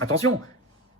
Attention,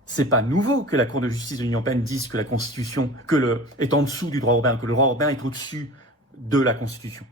c'est pas nouveau que la Cour de justice de l'Union européenne dise que la Constitution est en dessous du droit européen, que le droit européen est au-dessus de la Constitution.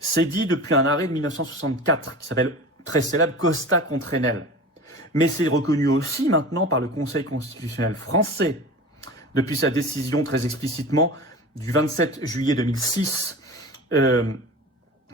C'est dit depuis un arrêt de 1964 qui s'appelle très célèbre Costa contre Enel. Mais c'est reconnu aussi maintenant par le Conseil constitutionnel français depuis sa décision très explicitement du 27 juillet 2006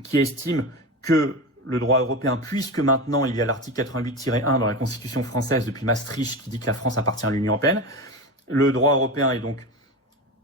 qui estime que le droit européen, puisque maintenant il y a l'article 88-1 dans la Constitution française depuis Maastricht qui dit que la France appartient à l'Union européenne, le droit européen est donc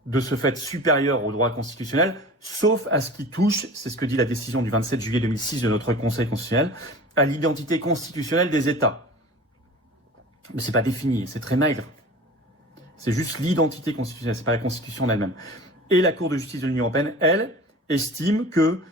de ce fait supérieur au droit constitutionnel, sauf à ce qui touche, c'est ce que dit la décision du 27 juillet 2006 de notre Conseil constitutionnel, à l'identité constitutionnelle des États. Mais c'est pas défini, c'est très maigre. C'est juste l'identité constitutionnelle, c'est pas la Constitution en elle-même. Et la Cour de justice de l'Union européenne, elle, estime que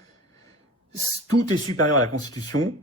tout est supérieur à la Constitution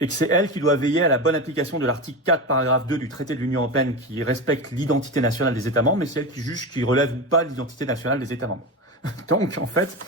et que c'est elle qui doit veiller à la bonne application de l'article 4, paragraphe 2 du traité de l'Union européenne qui respecte l'identité nationale des États membres, mais c'est elle qui juge qui relève ou pas l'identité nationale des États membres. Donc, en fait,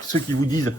ceux qui vous disent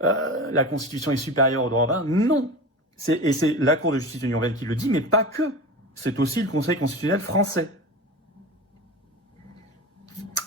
la Constitution est supérieure au droit européen, non. Et c'est la Cour de justice de l'Union européenne qui le dit, mais pas que. C'est aussi le Conseil constitutionnel français.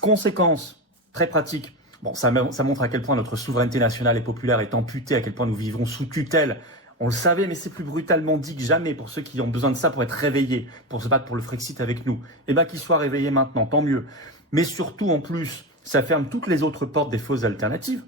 Conséquence très pratique. Bon, ça montre à quel point notre souveraineté nationale et populaire est amputée, à quel point nous vivrons sous tutelle. On le savait, mais c'est plus brutalement dit que jamais pour ceux qui ont besoin de ça pour être réveillés, pour se battre pour le Frexit avec nous. Eh bien, qu'ils soient réveillés maintenant, tant mieux. Mais surtout, en plus, ça ferme toutes les autres portes des fausses alternatives.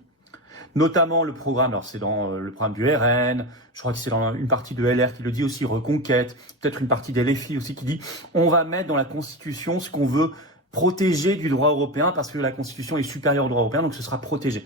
Notamment le programme, alors c'est dans le programme du RN, je crois que c'est dans une partie de LR qui le dit aussi, Reconquête, peut-être une partie des LFI aussi qui dit on va mettre dans la Constitution ce qu'on veut protéger du droit européen parce que la Constitution est supérieure au droit européen, donc ce sera protégé.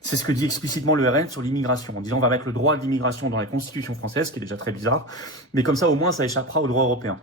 C'est ce que dit explicitement le RN sur l'immigration, en disant on va mettre le droit de l'immigration dans la Constitution française, ce qui est déjà très bizarre, mais comme ça au moins ça échappera au droit européen.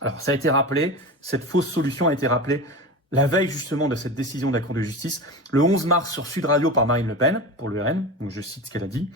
Alors ça a été rappelé, cette fausse solution a été rappelée la veille justement de cette décision de la Cour de justice, le 11 mars sur Sud Radio par Marine Le Pen, pour le RN, donc je cite ce qu'elle a dit.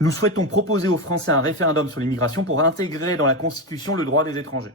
Nous souhaitons proposer aux Français un référendum sur l'immigration pour intégrer dans la Constitution le droit des étrangers.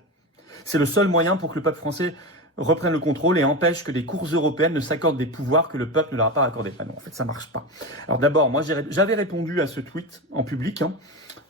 C'est le seul moyen pour que le peuple français reprenne le contrôle et empêche que des cours européennes ne s'accordent des pouvoirs que le peuple ne leur a pas accordés. Ah non, en fait, ça marche pas. Alors d'abord, moi, j'avais répondu à ce tweet en public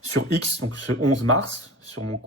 sur X, donc ce 11 mars, sur mon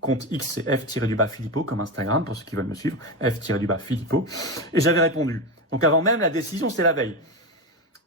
compte X, c'est F-Philippot, comme Instagram, pour ceux qui veulent me suivre, F-Philippot, et j'avais répondu. Donc avant même la décision, c'était la veille.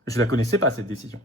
Je la connaissais pas, cette décision.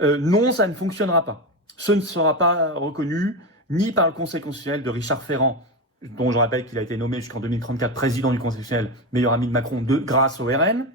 Non, ça ne fonctionnera pas. Ce ne sera pas reconnu ni par le Conseil constitutionnel de Richard Ferrand, dont je rappelle qu'il a été nommé jusqu'en 2034 président du Conseil constitutionnel, meilleur ami de Macron, grâce au RN.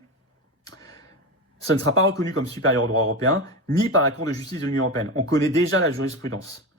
Ça ne sera pas reconnu comme supérieur au droit européen, ni par la Cour de justice de l'Union européenne. On connaît déjà la jurisprudence.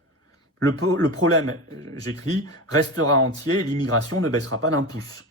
Le problème, j'écris, restera entier et l'immigration ne baissera pas d'un pouce.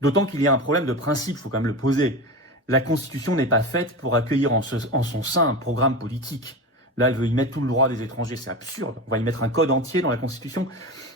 D'autant qu'il y a un problème de principe, il faut quand même le poser. La Constitution n'est pas faite pour accueillir en son sein un programme politique. Là, elle veut y mettre tout le droit des étrangers, c'est absurde. On va y mettre un code entier dans la Constitution.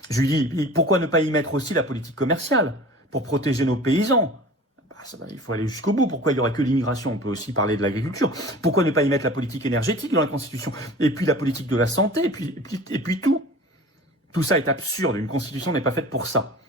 Je lui dis, pourquoi ne pas y mettre aussi la politique commerciale pour protéger nos paysans ? Il faut aller jusqu'au bout. Pourquoi il n'y aurait que l'immigration ? On peut aussi parler de l'agriculture. Pourquoi ne pas y mettre la politique énergétique dans la Constitution ? Et puis la politique de la santé, et puis tout. Tout ça est absurde. Une Constitution n'est pas faite pour ça.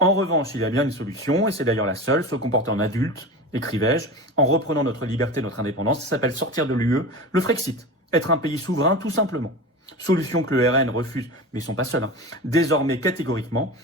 En revanche, il y a bien une solution, et c'est d'ailleurs la seule, se comporter en adulte, écrivais-je, en reprenant notre liberté, notre indépendance. Ça s'appelle sortir de l'UE, le Frexit. Être un pays souverain, tout simplement. Solution que le RN refuse, mais ils ne sont pas seuls, désormais catégoriquement,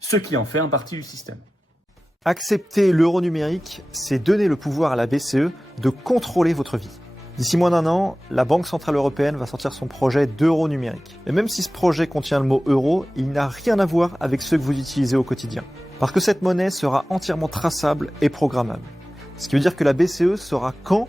ce qui en fait un parti du système. Accepter l'euro numérique, c'est donner le pouvoir à la BCE de contrôler votre vie. D'ici moins d'un an, la Banque Centrale Européenne va sortir son projet d'euro numérique. Et même si ce projet contient le mot euro, il n'a rien à voir avec ceux que vous utilisez au quotidien. Parce que cette monnaie sera entièrement traçable et programmable. Ce qui veut dire que la BCE saura quand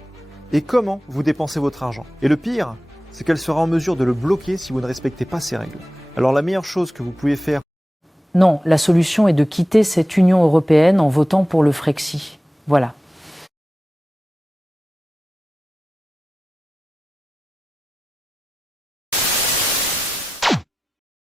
et comment vous dépensez votre argent. Et le pire, c'est qu'elle sera en mesure de le bloquer si vous ne respectez pas ces règles. Alors la meilleure chose que vous pouvez faire... Non, la solution est de quitter cette Union européenne en votant pour le Frexit. Voilà.